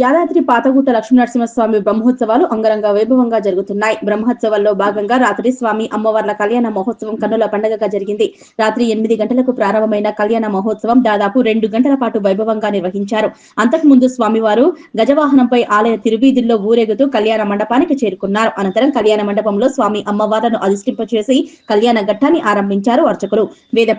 యాదాద్రి పాతగుట్ట లక్ష్మీనరసింహస్వామి బ్రహ్మోత్సవాలు అంగరంగ వైభవంగా జరుగుతున్నాయి. బ్రహ్మోత్సవాల్లో భాగంగా రాత్రి స్వామి అమ్మవార్ల కళ్యాణ మహోత్సవం కన్నుల పండుగగా జరిగింది. రాత్రి 8 గంటలకు ప్రారంభమైన కళ్యాణ మహోత్సవం దాదాపు 2 గంటల పాటు వైభవంగా నిర్వహించారు. అంతకుముందు స్వామివారు గజవాహనంపై ఆలయ తిరువీధుల్లో ఊరేగుతూ కళ్యాణ మండపానికి చేరుకున్నారు. అనంతరం కళ్యాణ మండపంలో స్వామి అమ్మవార్లను అధిష్టింపచేసి కళ్యాణ ఘట్టాన్ని ఆరంభించారు అర్చకులు. వేద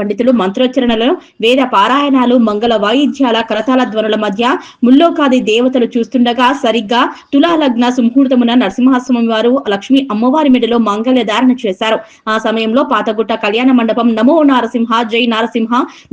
పండితులు మంత్రోచ్చరణలను, వేద పారాయణాలు, మంగళ వాయిద్యాల, కరతాళ ధ్వనుల మధ్య ముల్లోకాది దేవతలు చూస్తుండగా సరిగ్గా తులా లగ్న సుముహూర్తమున నరసింహస్వామి వారు లక్ష్మీ అమ్మవారి మెడలో మాంగళ్య ధారణ చేశారు. ఆ సమయంలో పాతగుట్ట కళ్యాణ మండపం నమో నారసింహ, జై నారసింహ,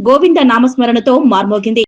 గోవింద నామస్మరణతో మార్మోగింది.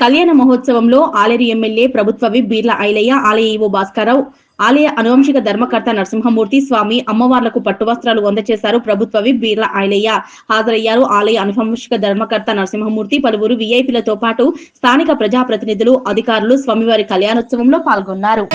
కళ్యాణ మహోత్సవంలో ఆలేరు ఎమ్మెల్యే ప్రభుత్వ విప్ బీర్ల ఐలయ్య, ఆలయ ఈవో భాస్కరరావు, ఆలయ అనువంశిక ధర్మకర్త నరసింహమూర్తి, స్వామి అమ్మవార్లకు పట్టు వస్త్రాలు అందజేశారు. ప్రభుత్వ విప్ బీర్ల ఐలయ్య హాజరయ్యారు. ఆలయ అనువంశిక ధర్మకర్త నరసింహమూర్తి, పలువురు విఐపీలతో పాటు స్థానిక ప్రజాప్రతినిధులు, అధికారులు స్వామివారి కళ్యాణోత్సవంలో పాల్గొన్నారు.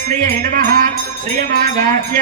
श्रिये नमः श्रियमागाख्य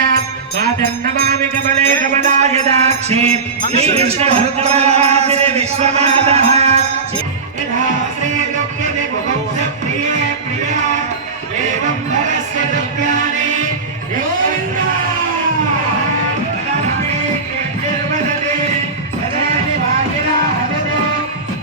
मातर्नमामि कमले कमलायदाक्षे श्रीकृष्णभद्रवासिने विश्वमातः यथा श्रीलोक्यते भुवंस्य प्रिये प्रिया एवं भरस्य दुर्गानि गोविन्दा निर्वदते सदानि वाजिना हवतो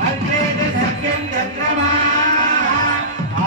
अग्रेत सत्यं चन्द्रमा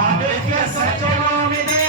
आदित्य सचोमिते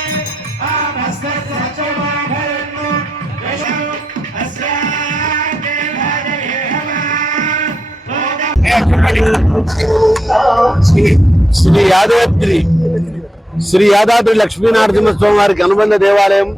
శ్రీ యాదాద్రి లక్ష్మీనరసింహస్వామి వారికి అనుబంధ దేవాలయం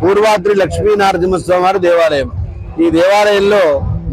పూర్వాద్రి లక్ష్మీనరసింహస్వామి వారి దేవాలయం. ఈ దేవాలయంలో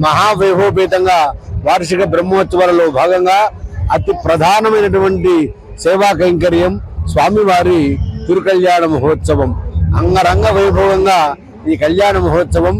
మహావైభవపేతంగా వార్షిక బ్రహ్మోత్సవాలలో భాగంగా అతి ప్రధానమైనటువంటి సేవా కైంకర్యం స్వామివారి తిరుకళ్యాణ మహోత్సవం. అంగరంగ వైభవంగా ఈ కళ్యాణ మహోత్సవం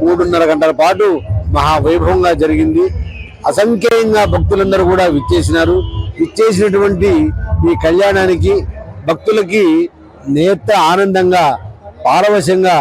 3.5 గంటల పాటు మహావైభవంగా జరిగింది. అసంఖ్యంగా భక్తులందరూ కూడా విచ్చేసినటువంటి ఈ కళ్యాణానికి భక్తులకి నేత్ర ఆనందంగా, పారవశ్యంగా,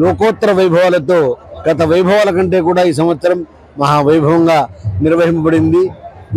లోకోత్తర వైభవాలతో గత వైభవాల కంటే కూడా ఈ సంవత్సరం మహావైభవంగా నిర్వహింపబడింది.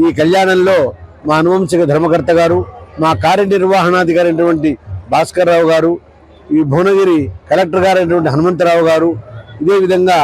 ఈ కళ్యాణంలో మా అనువంశిక ధర్మకర్త గారు, మా కార్యనిర్వహణాధికారి అయినటువంటి భాస్కర్రావు గారు, ఈ భువనగిరి కలెక్టర్ గారు అయినటువంటి హనుమంతరావు గారు, ఇదే విధంగా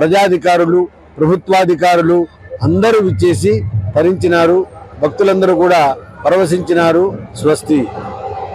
ప్రజాధికారులు, ప్రభుత్వాధికారులు అందరూ విచ్చేసి తరించినారు. భక్తులందరూ కూడా పరవశించినారు. స్వస్తి.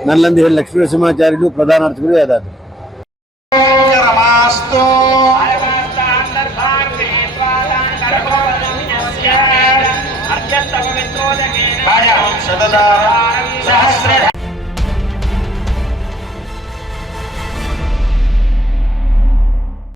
నల్లందిహెళ్ళి లక్ష్మీనరసింహాచార్యులు, ప్రధాన అర్చకులు, యాదాద్రి.